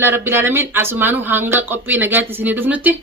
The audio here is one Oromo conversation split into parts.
لا رب العالمين أسمانو هانغا قبي نجاتي سني دفنتي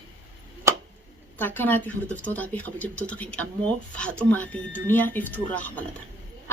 تاكناتي هردفتوتا في خبجبتوتا خين أمو فاطمة في دنيا إفتور راح بلدا.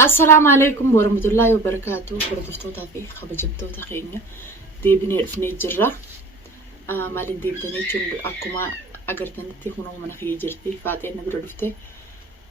السلام عليكم ورحمة الله وبركاته. هردفتوتا في خبجبتوتا خين ديبني رفني جرة مالين ديبتني كن أكما أقرتنتي هنا من خي جرتي فاتين نبرة رفتي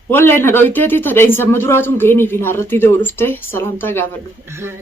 ولا أنا رأيتي ترى إنسان مدراتون جيني في نارتي دو رفتي سلام تاجابلو.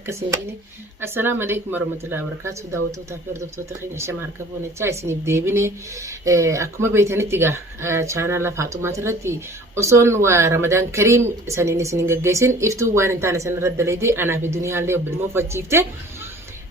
كسيني السلام عليكم ورحمة الله وبركاته. داوتو تافير دكتور تخين شمار كفوني تاي سني بديبني أكما بيتني تيجا channel فاطمة ترتي أصلا ورمضان كريم سنين جايسين إفتو وان إنتانا سنة رد ليدي أنا في الدنيا اللي بالموفق جيفته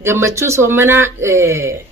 جمعتشو سومنا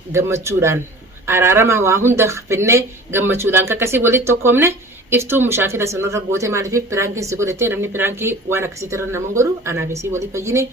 جمعتشو دان أرارما وهم دخلني جمعتشو دان كاسي ولي تقومني إفتو مشاكل سنورة بوته مالي في برانكي سيقولتين أمني برانكي وانا كسيتر نمونغرو أنا بسي ولي فجيني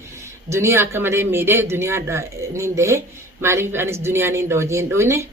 دنيا كمالي ميده دنيا نينده مالي في أنس دنيا نينده وجين دوينه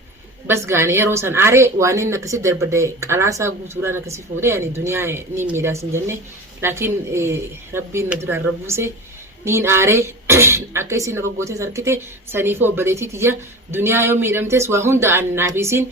بس غاني يروسان عاري وانين نكسي دربده كلاسا غوتورا نكسي فوده يعني دنيا نين ميدا سنجنة لكن ربي ندر الربوسه نين عاري أكيسي نبغوته سركته سنيفو بديتي تيجا دنيا يوم ميدمتس وهند عن نابيسين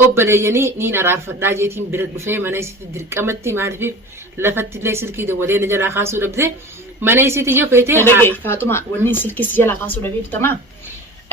أوبليني نين أعرف داجيتين برد بفهم منايسي دركمتي معرفي لفت لي سلكي ده ولين جلا خاصو لبده منايسي تيجي فيته دقيقة فاطمة ونين سلكي سجلا خاصو لبيه تمام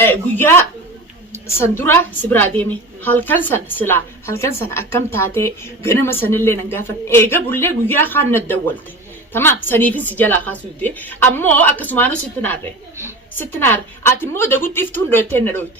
جوجا سندورة سبراديمي هل كان سلا هل كان أكم تاتي جنما سن اللي نجافن إيجا بقول جوجا خان ندولت تمام سنيفين سجلا خاصو ده أمو أكسمانو ستنار أتمو ده قلت إفتون لوتين لوت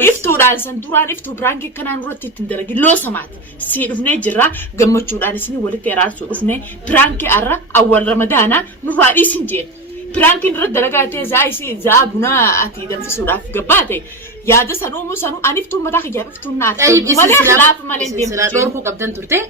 إفتون عن سندوران إفتون برانكي كان روتي تندرج لو سمعت سيرفني جرا جمعت شو عن سني ولد كيرار سيرفني برانكي أرا أول رمضان نروح سنجين برانكي نرد درجات زاي زابنا أتي دم في سورة في جباتي يا ده سنو أنا إفتون ما داخل جاب إفتون نار ولا خلاف ما لندم دوركو قبضن ترتي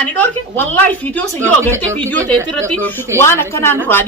أنا دورك والله فيديو سيو قلت فيديو تيترتي وأنا كان نروح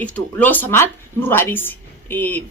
إفتون لو سمعت نروح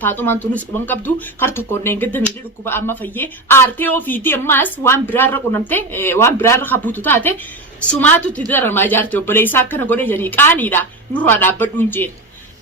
فاطمة تونس وان قبضو خرطة كورنين قدم يدي ركوبة أما فيه أرتيو في دي ماس وان برار قنمته وان برار خبوتو تاته سماتو تدرر ما جارتو بليسا كنا قولي جانيك آني دا نروح دابت نجين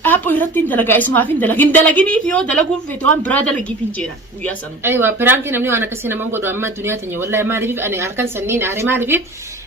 أبو يرتين دلقا اسمها فين دلقيني فيو دلقو فيتو وان برا دلقي فين جينا ويا سنو أيوة برانكي نمني وانا كسينا منقود وأما الدنيا تنيا والله ما عرفت أنا أركان سنين أري ما عرفت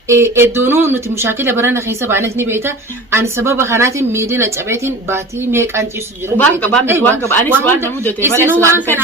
الدونو نتي مشاكل برنا خيسة بعنتني بيتا عن سبب خانات ميدين أجابتين باتي ميك أنت يسجلون وانك أنا سوان نمودة إسنو وان كان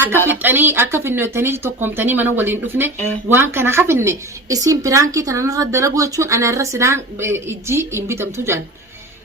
أكف إنه التاني تقوم تاني منو ولين رفني وان كان أخاف إنه اسم برانكي تنا نرد دلقوا شون أنا الرسلان يجي ينبتم تجان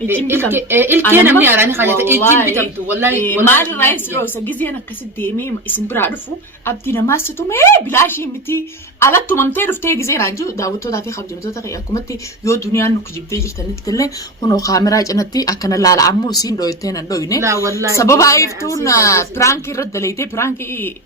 الكينا مني أراني خالته يجي ينبتم والله ما الرئيس روسا جزي أنا كسر ديمي اسم برادفو أبدينا ما ستوم بلاشي متي على تومنتير فتي جزي رانجو داوتو دا في خبجمتو تقي أكمتي يو دنيا إنه كجيبتي جرتني تكلم هنو خامرة جنتي أكنا لا العمو سين دويتين دوينه لا والله سبب عيفتون برانكي رد ليتي برانكي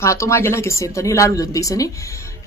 فاطمة جلها كسنتني لا رود ديسني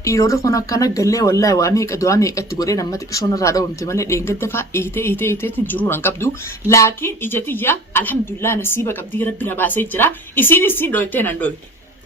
يروح هنا كنا قلة والله واميك أدوامي كتقولين أما تكشون الرادة ومتمنى لين قد دفع إيته تنجرون عن قبضو لكن إجتيجا الحمد لله نصيبك قبضي ربنا باسجرا يسين دويتين عندوي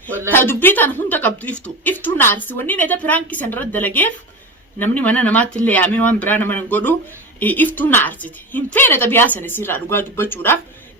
تدبيت أن هندا قبضو إفتو نارس ونين إذا برانكي سنرد لجيف نمني منا نمات اللي يعمل وان برانا من نقوله إفتو نارسيت هم فين تبياسا نسير على قاد بتشوف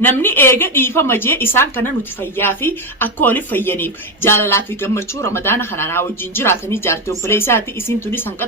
namni eega dhiifa majee isaan kana nuti fayyaa fi akka waliif fayyaniif jaalalaa fi gammachuu ramadaana kanaa wajjin jiraatanii jaartee obboleessaati isin tunis hanqa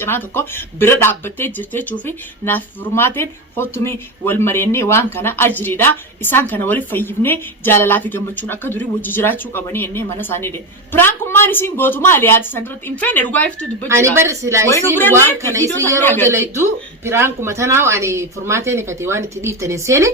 cinaa tokko bira dhaabbattee jirtee chuufi naaf furmaateen fottumi wal mareennee waan kana ajriidha isaan kana waliif fayyifnee jaalalaa fi gammachuun akka durii wajji jiraachuu qabanii ennee mana isaanii de piraankummaan isin gootu maali yaati sanirratti hin feene dhugaa iftu dubbachuu ani bar silaa isin waan kana isin yeroo galaydu piraankuma tanaaw ani furmaateen ifate waan itti dhiiftanii seeni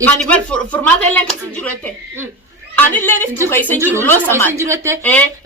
أنا بر فرمات اللي كيسنجروته أنا اللي نفتو كيسنجرو لو سمعت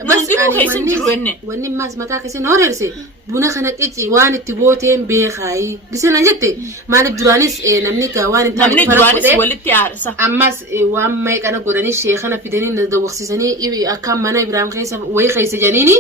بس إنه كيسنجرو إنه وإني ما سمعتها كيسن هوريرسي بنا خنك إيجي وان التبوتين بخاي بسنا جت ما نبدرانيس نمنيك وان نمنيك درانيس ولد تعرس أماس وان ما يكنا قرانيش شيخنا في دنين ندوخسيسني أكم منا إبراهيم خيس وي خيس جانيني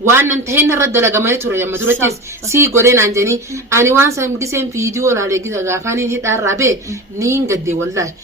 وان انتهينا رد لجماعة ترى يوم درتيس سي قرين عنجني أنا وان سام جسم فيديو ولا لقيت غافاني هيت الرابع نين قدي والله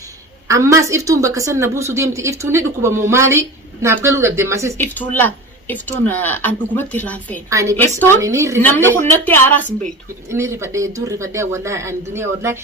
أماس إفتون بكسر نبوسو ديمتي إفتون ندوكو بمومالي نابقلو لبدي ماسيس إفتون لا Iftuun an dhugumatti irraan feena. Ani bas Iftuun ani ni namni kunnatti aaraas hin beektu. Inni rifadhee wallahi an duniyaa wallahi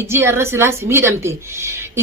iji arra silaas miidhamte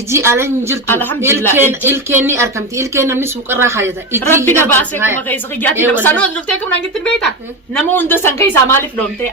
iji ala hin jirtu Alhamdulillah, ilkeen ni argamti ilkeen namni suuqarraa haayata Rabbi na baasee kuma keessa qiyyaatti nama sanoo dhuftee kuma naan gittin beekta. Nama hunda san keessaa maaliif dhoomte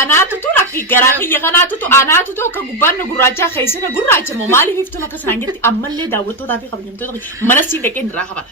anaatutu rakki garaa kiyya kanaatutu anaatutu akka gubbaan na gurraachaa keessina gurraacha moo maaliif iftuun akkas naan gitti ammallee daawwattootaa fi kabajamtoota mana siin dhaqee irraa kabala.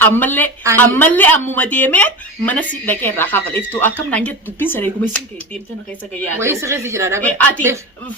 Ammallee ammuma deemeen mana si dhaqee irraa kaafaleeftu akkam naan jettu dubbiin sana eegumee siin ka'e deemtee na keessa gayyaa. Wayii sirreessi jiraadha. Ati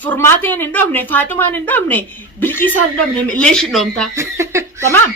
furmaateen hin dhoofne Faatumaan hin dhoofne Bilqiisaan hin dhoofne leesh dhoomta. Tamaam.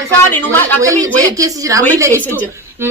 Afaan inumaa akkamiin jee. Wayii keessa jira ammallee iftu.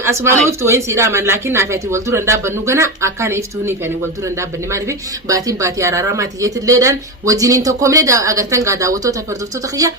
Asumaan iftu wayiin siidhaa man laakiin naaf ati wal dura hin dhaabbannu gana akkaan iftuu ni fani wal dura hin dhaabbanne maaliif baatii araaramaa tiyyeetilleedhaan wajjiniin tokkoomne agartan gaa daawwattoota hordoftoota kiyya.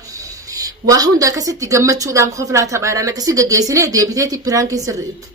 Waa hunda akkasitti gammachuudhaan qoflaa taphaadhaan akkasii gaggeessine deebiteetti piraankiin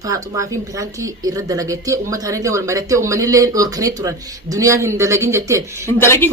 Faatumaa fi piraankii irra dalagattee ummataanillee wal marattee ummanillee dhorkanii turan duniyaan hin dalagin jetteen. Hin dalagin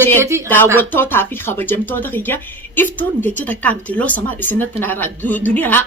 jetteen daawwattootaa fi kabajamtoota kiyya iftuun jecha takkaa miti loo samaa isinatti naarraa duniyaa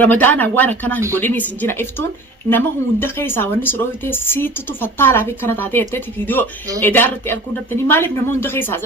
Ramadaana waan akkanaa hin godhin isin jira iftuun nama hunda keessaa wanni sirooyitee siitutu fattaalaa fi kana taatee jetteeti viidiyoo edaarratti arguu dabtanii maaliif nama hunda keessaa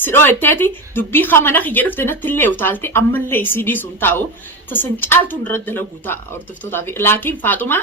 sirooyitteeti dubbii kamana kiyya dhufte natti illee utaalte ammallee isii dhiisuun taa'u tasan caaltuun irra dalaguu ta'a hordoftoota fi laakiin Faatumaa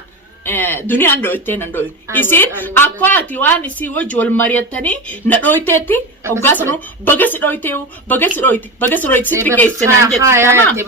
duniyaan dho'ittee nan dho'i. Isin akka ati waan isii wajji wal mari'attanii na dho'itteetti hoggaa sanuu baga si dho'ite sitti geessinaan jetti.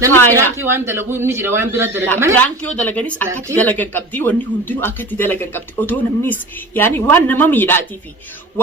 Namni piraankii waan dalaguu ni jira waan bira dalaga malee. Piraankii yoo dalaganis akkatti dalagan qabdi wanni hundinuu akkatti dalagan qabdi odoo namnis yaani waan nama miidhaatiifi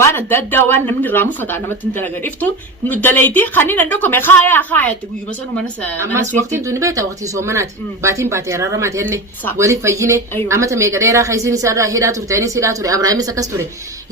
waan adda addaa waan namni irraa mufataa namatti hin dalagan iftuun nu dalaydii kanneen an dhokame kaayaatti guyyuma sanuu mana ammas waqtiin tuni beektaa waqtii soomanaati baatiin baatee araaramaati enne waliif fayyine amata meeqa dheeraa keessin isaa hidhaa turte inni hidhaa ture Abrahaamis akkas ture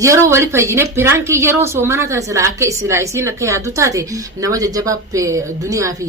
yeroo waliif fayyine piraankii yeroo soomanaa tan sila akka isiin akka yaaddu taate nama jajjabaa duniyaa fi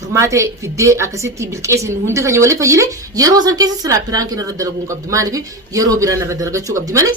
furmaatee fiddee akkasitti bilqeessin hundi kan waliif fayyine yeroo san keessa sila piraankiin irra dalaguu qabdi maaliif yeroo biraan irra dalagachuu qabdi malee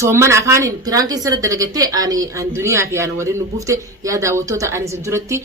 soomana afaanin piraankiin sirra dalagattee ani duniyaa fi ani waliin nubuufte yaa daawwattoota ani sin duratti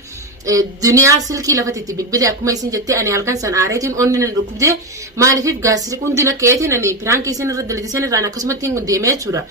duniyaa silkii lafatitti bilbilee akkuma isin jettee ani halkan san aareetiin onni nan dhukkubdee maaliif gaasri hundina keetiin ani piraankii isin irra dalagisisan irraan akkasumatti deemee jechuudha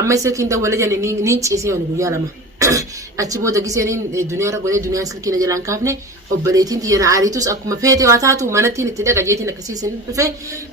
amma silkiin dawwala jenne niin ciisee ani guyyaa lama achi booda giseen duniyaa irra godhee duniyaa silkiina jalaan kaafne obboleetiin tiyyana aariitus akkuma feete waa taatu manattiin itti dhaqajeetiin akkasii isin dhufe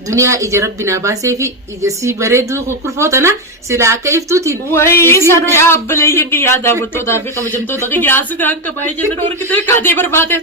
duniyaa ija rabbinaa baasee fi ija sii bareedduu kurfootana sila akka iftuutiin. Wayii sanuu yaabbileeyyiin kiyyaa daawwattootaa fi kabajamtoota kiyyaa sidaan qabaa jenna dhorkitee kaatee barbaade.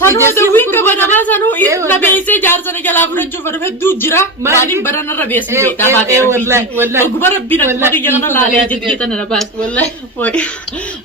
Sanuu daawwiin qabanamaa sanuu na beeksee jaarsana jalaa fudhachuuf hedduu jira. Maaliin baranarra beeksee beektaa baatee rabbii. Oguma rabbiin akkuma kiyya kana laalee jedhee na baase.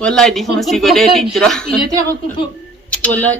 Wallahi dhiifama si godheetiin jira. Iyyatee akka kurfoo. Wallahi.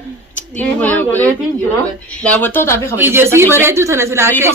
Daawwattootaa fi kabajamtoota ija sii bareedduu tana silaa akka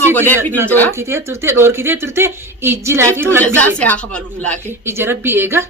dhorkitee turte ijji laakiin rabbii. Ija rabbii eega.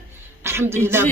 Alhamdulillah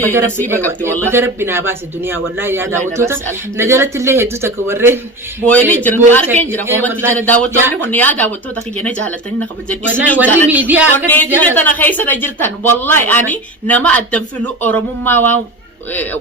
baga rabbi naa baase duniyaa wallahi yaa daawwattoota na jalatti illee hedduu takka warreen booyilii jiran argeen jira qomanti jira daawwattoonni kun yaa daawwattoota kiyya na jaalatanii na kabajan warri miidiyaa akkasii tana keessa na jirtan wallahi ani nama addan filu oromummaa waan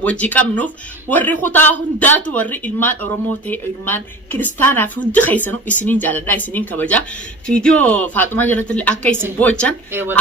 wajji qabnuuf warri kutaa hundaatu warri ilmaan Oromoo ta'e ilmaan kiristaanaa fi hundi keessanuu isiniin jaaladha isiniin kabaja viidiyoo Faatumaa jalatti akka isin boochan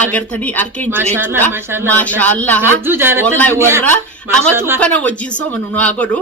agartanii arkeen jira jechuudha maashaallah wallahi warra amatu kana wajjin soomanu nu haa godhu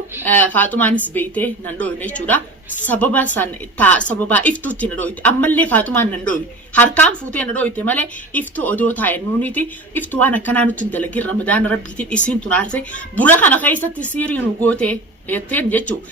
Faatumaanis beeytee nan dho'ine jechuudha sababa iftuutti na dho'ite ammallee Faatumaan nan dho'ine harkaan fuutee na dho'ite malee iftuu odoo taa'e nuuniti iftuu waan akkanaa nutti hin dalagin Ramadaana rabbiitiin isiin tunaarsee buna kana keessatti siirii nu goote jetteen jechuudha.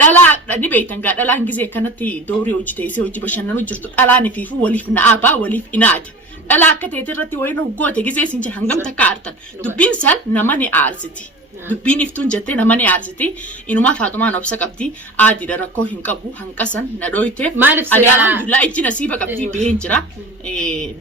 Dhalaa ni beektan gaa dhalaan gizee kanatti doorii hojii teessee hojii bashannanuu jirtu dhalaan fi waliif na'aabaa waliif inaata. Dhalaa akka ta'e irratti wayii nu goote gizee siin jira hangam takka aartan dubbiin san nama ni aarsiti. Dubbiin iftuun jettee nama ni aarsiti inumaa Faatumaan obsa qabdi aadiidha rakkoo hin qabu hanqasan na dho'iteef alhamdulillah ijji nasiiba qabdi baheen jira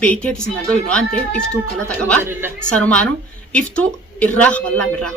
beekteetis na dho'inu waan ta'eef iftuu kalata qaba sanumaanu iftuu irraa wallahi irraa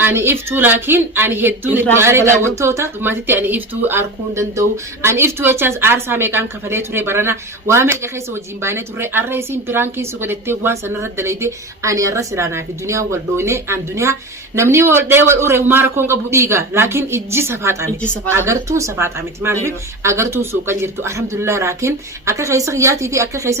أنا إفتو لكن أنا هدون يعني داوتوتا ما تتي أنا إفتو أركون دندو أنا إفتو أشاز أرسا ميكان كفلات ري برنا وامك خيس وجيمبانة ري الرئيسين برانكين سكولتة وان رد ليدي أنا الرسلنا في الدنيا والدنيا عن الدنيا نمني والدي والأوري وما ركون قبوديجا لكن إجي سفات عمي أجرتو سفات عمي تمام أجرتو سوق جرتو الحمد لله لكن أكا خيس خياتي في أكا خيس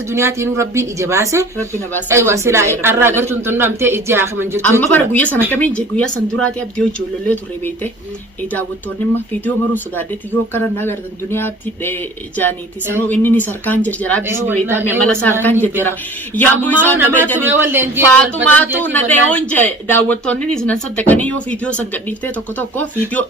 دنياتي نو ربي إجاباسه ربنا باسه أيوة سلا الراجرتو تنام تي إجي آخر من جرتو أما برجوية سنة كمين جوية سندوراتي أبديو جولة تريبيته إذا وتوني ما فيديو مرون سدادة يو كنا نعرض الدنيا أبدي جاني تسمو إني نساركان جرجرا بس بيتا مملا ساركان جرجرا يا بوزان نبجني فاطمة تو نديون جا داوتوني نزنا صدقني يو فيديو سنقديفته تكو فيديو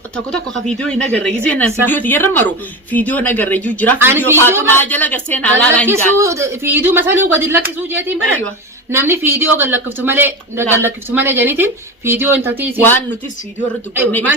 خفيديو ينقر رجزين فيديو تيرمرو فيديو نقر رجو جرا فيديو فاطمة جلا قسين على رنجا فيديو مثلا وقد لك سو جاتين بره نمني فيديو قال لك كفتو مالي جانيتين فيديو انت تيسي وان نوتيس فيديو رد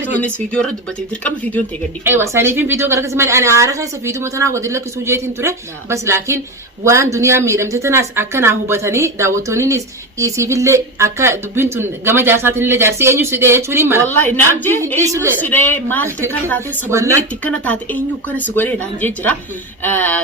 نيس فيديو رد بتدير كم فيديو انت قدي ايوه سالفين فيديو قال لك انا عارفه هسه فيديو متنا قد لك سو جاتين ترى بس لكن وان دنيا ميدم تتناس اكنا هو بتني داوتوني نيس يسي بالله اكا دبنتون جما جارسات اللي جارسي انيو سيده تشوني ما والله نانجي انيو سيده مال تكنتات سبني تكنتات انيو كن سغوري نانجي جرا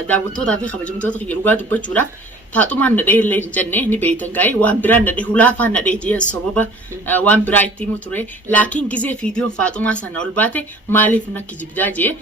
داوتو دافي خبجمتو تخيروا دبچورا فاطمة ندي اللي جنة نبيتن جاي وان بران ندي هلا ندي جي الصبابة وان براي تيمو تري لكن كذا فيديو فاطمة سنة والباتة مالي فنك جبدا جي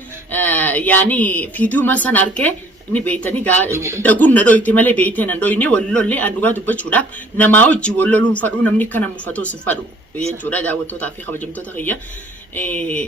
يعني فيديو ما سنة أركي نبيتني جا دقون ندوي تملي بيتنا ندوي ني ولا اللي أنا قاعد بتشولا نماو جي ولا لون فرو نمني كنا مفتو سفرو يجورا دا وتو تعرفي خبر جمتو تغيّر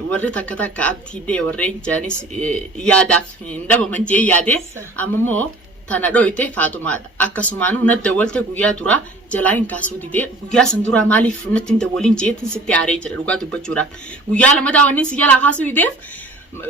ورّيتها كذا كأبتي دي ورّين جانس يادف ندبو من جي ياده أما مو تنا دويته فاطمة أكسمانو ندولته قويا درا جلاين كاسو ديده قويا سندورا مالي فنتين دولين جيتن ستي عريجة لقى دبجورا قويا لما داوني سيالا خاسو يدف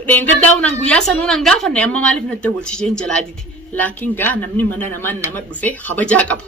دينك داونا قويا سنونا نقافن أما مالي فندول تجين جلاديته لكن قا نمني منا نمان نمد فيه خبجاك أبا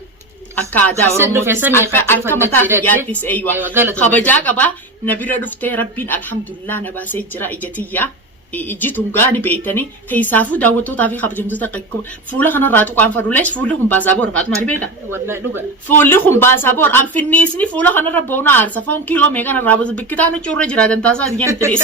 أكادا ورموتس أكا متافياتيس أيوة خبجاك أبا نبيرا دفته ربين الحمد لله نباسي جرا إجتيا إجتهم قاني بيتني كيسافو داوتو تافي خبجمتو تقيكم فولا خنا راتو قام فرو ليش فولهم بازابور فاطمة بيتا والله لغة فولهم بازابور أم في النيسني فولا خنا ربونا عرسة فون كيلو ميغانا رابط بكتانو چور جرادن تاسا ديان تريس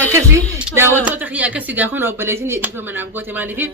أكسي داوتو تخي أكسي داخون وبلاتين يدفع من أبقوتي مالي في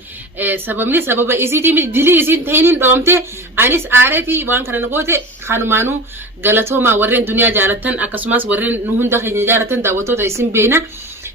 سببني سبب إسيتي دلي إسين تهينين دومتي أنيس آرتي وان كان نقوتي خانمانو غلطو ما ورين دنيا جالتن أكسماس ورين نهون دخي جالتن داوتو تيسين بينا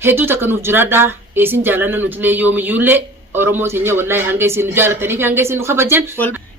هدو تكنوف جرادا إيسين جالنا نتلي يوم يولي أورمو تنيا والله هنجيسين جالتني في هنجيسين وخبجن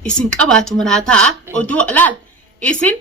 إيسين كباتو مناتا أدو لال إيسين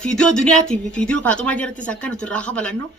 فيديو دنيا تي فيديو فاطمة جرتي سكنت الراحة بلانو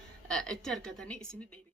التركتني إيسين